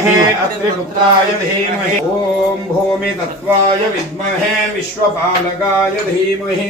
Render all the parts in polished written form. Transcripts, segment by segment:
विद्महे अत्रिपुत्राय धीमहि ओम भूमितत्त्वाय विद्महे विश्वपालकाय धीमहि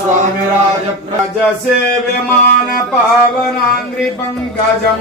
स्वामिराज प्रजसेव्यमान पावनाङ्घ्रिपङ्कजं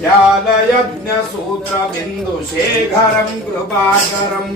व्यालयज्ञसूत्रबिन्दुशेखरं कृपाकरं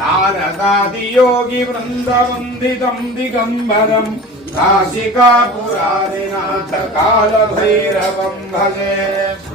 नारदादियोगी वृन्दवन्दितं दिगम्बरं काशिकापुरारिनाथ कालभैरवं भजे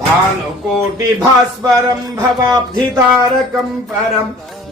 भानुकोटिभास्वरं भवाब्धितारकं परं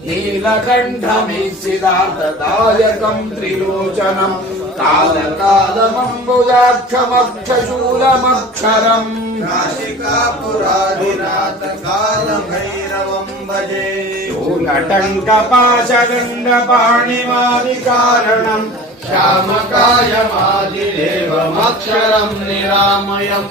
नीलकण्ठमीशिदार्थदायकं त्रिलोचनं कालकालमम्बुजाक्षमक्षशूलमक्षरम् काशिकापुरारिनाथ कालभैरवं भजे शूलटङ्कपाशगण्डपाणिमादिकारणं श्यामकायमादिदेवमक्षरं निरामयम्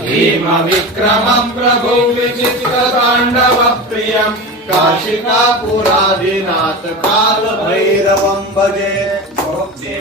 हेमविक्रमं प्रभु विचित्रताण्डवप्रियं काशिकापुरादिनाथ कालभैरवं भजे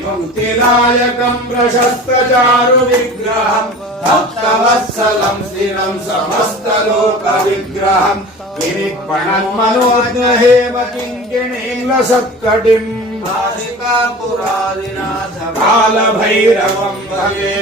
मुक्तिदायकं प्रशस्तचारुविग्रहं भक्तवत्सलं स्थिरं समस्तलोकविग्रहं विनिक्पणन्मनोज्ञहेम किङ्किणीलसत्कटिं काशिकापुरादिनाथ कालभैरवं भजे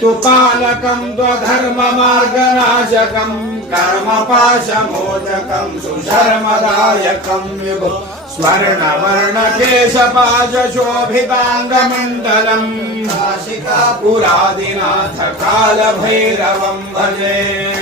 तुपालकं त्वधर्ममार्गनाशकं कर्मपाशमोचकं सुशर्मदायकं विभो स्वर्णवर्णकेशपाशशोभिताङ्गमण्डलं काशिकापुरादिनाथ कालभैरवं भजे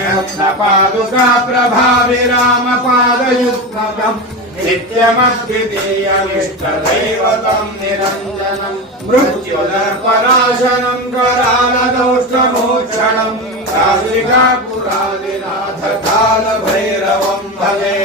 रत्नपादुका प्रभाविरामपादयुग्मकं नित्यमद्वितीयमिष्टदैवतं निरञ्जनं मृत्युदर्पनाशनं करालदौष्टमोक्षणं काशिकापुरादिनाथ कालभैरवं भजे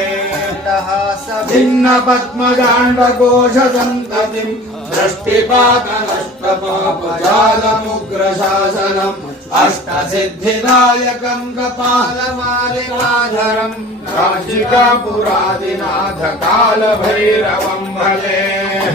भिन्नपद्मजाण्डकोशसन्ततिं दृष्टिपातनष्टपापजालमुग्रशासनम् अष्टसिद्धिदायकं कपालमालिकाधरं काशिकापुरादिनाथ कालभैरवं भजे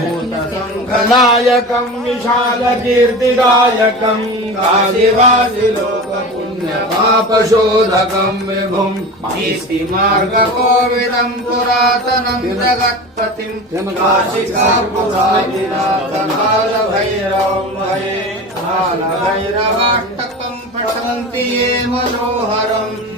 भूतसङ्घनायकं विशालकीर्तिदायकं काशिवासिलोकपुण्यपापशोधकं विभुं महिष्टिमार्गकोविदं पुरातनं जगत्पतिं काशिकापुरादिनाथ कालभैरवं भजे कालभैरवाष्टकं पठन्ति ये मनोहरं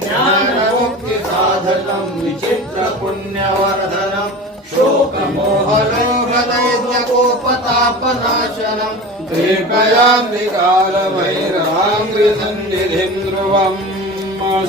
ज्ञानमुक्तिसाधकं विचित्रपुण्यवर्धनं शोकमोहलोकदैत्यकोपतापनाशनं कृपयान्ति कालभैरवाङ्घ्रिसन्निधिं ध्रुवम्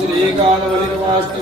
श्रीकालभैरवाष्टकम्